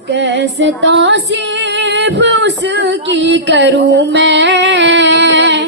कैसे तौसीफ उसकी करूं मैं,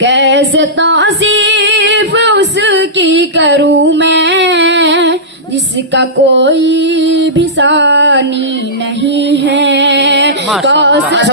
कैसे तौसीफ उसकी करूं मैं, जिसका कोई भी सानी नहीं है। कैसे तौसीफ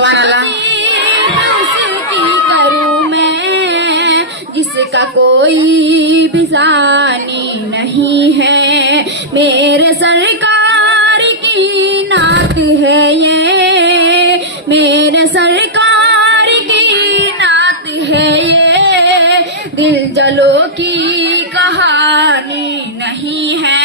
उसकी करूं मैं, जिसका कोई भी सानी नहीं है। मेरे सरकार की नात है ये, मेरे सरकार की नात है ये, दिल जलो की कहानी नहीं है।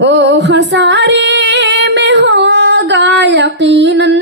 ओ खसारे में होगा यकीनन,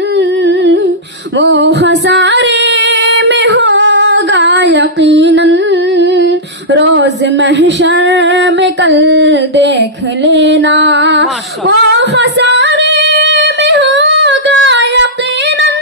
वो खसारे में होगा यकीनन, रोज महशर में कल देख लेना। वो खसारे में होगा यकीनन,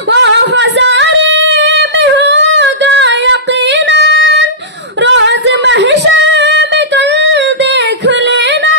वो खसारे में होगा यकीनन, रोज महशर में कल देख लेना।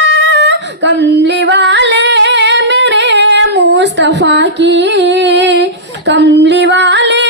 कमली वाले मेरे मुस्तफा की, कमली वाले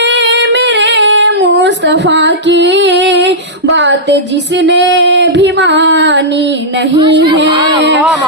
मेरे मुस्तफा की बात जिसने भी मानी नहीं है।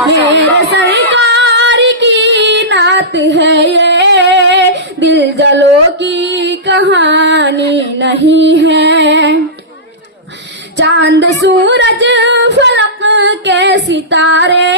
मेरे सरकार की नात है ये, दिल जलो की कहानी नहीं है। चांद सूरज फलक के सितारे,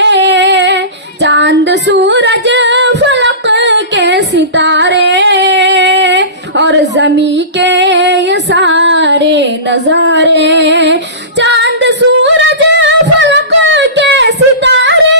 चांद सूरज फलक के सितारे, और जमी के ये सारे नजारे। चांद सूरज फलक के सितारे,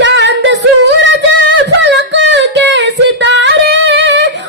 चांद सूरज फलक के सितारे,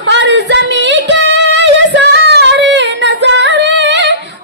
और जमी के ये सारे नजारे।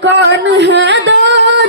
कौन है दो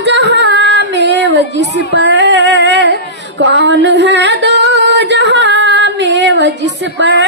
जहां में वो जिस पर, कौन है दो जहां में वो जिस पर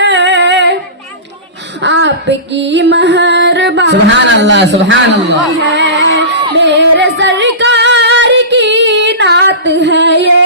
आपकी मेहरबानी। सुभान अल्लाह, सुभान अल्लाह है। मेरे सरकार की नात है ये,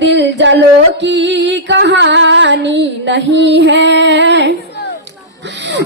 दिल जलो की कहानी नहीं है।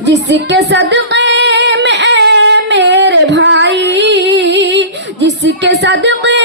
जिसके सदक़े में ऐ मेरे भाई, जिसके सदक़े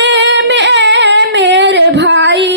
में ऐ मेरे भाई,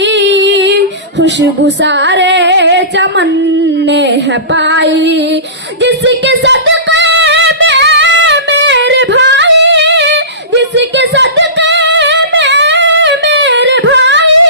खुशबू सारे चमन ने है पाई। जिसके सदक़े में मेरे भाई, जिसके सदक़े में मेरे भाई,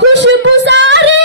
खुशबू सारे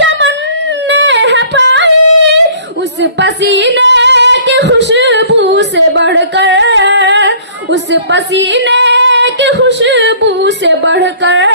चमन ने है पाई। उस पसीने की खुशबू से बढ़कर, उस पसीने की खुशबू से बढ़कर,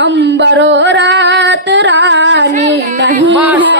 अंबरो रात रानी नहीं है।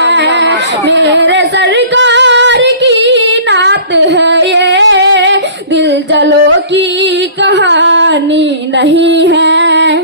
मेरे सरकार की नात है ये, दिल जलो की कहानी नहीं है।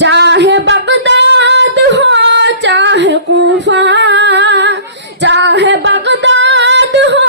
चाहे बगदाद हो चाहे कूफा, चाहे बगदाद हो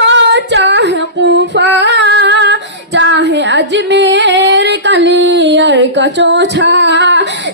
चाहे कूफा, चाहे अजमेर कलियर का चोछा।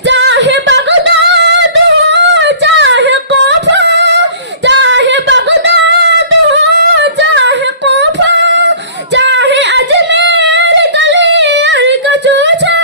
चाहे बगदाद हो चाहे कूफा, चाहे बगदाद हो चाहे कूफा, चाहे अजमेर कलियर का चोछा,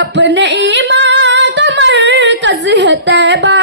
अपने ईमान का मरकज है तैबा,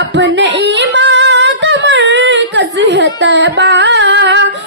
अपने ईमान का मरकज है तैबा।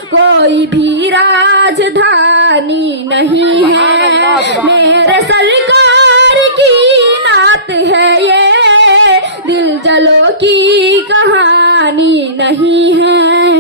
कोई भी राजधानी नहीं है। मेरे सरकार की नात है ये, दिल जलो की कहानी नहीं है।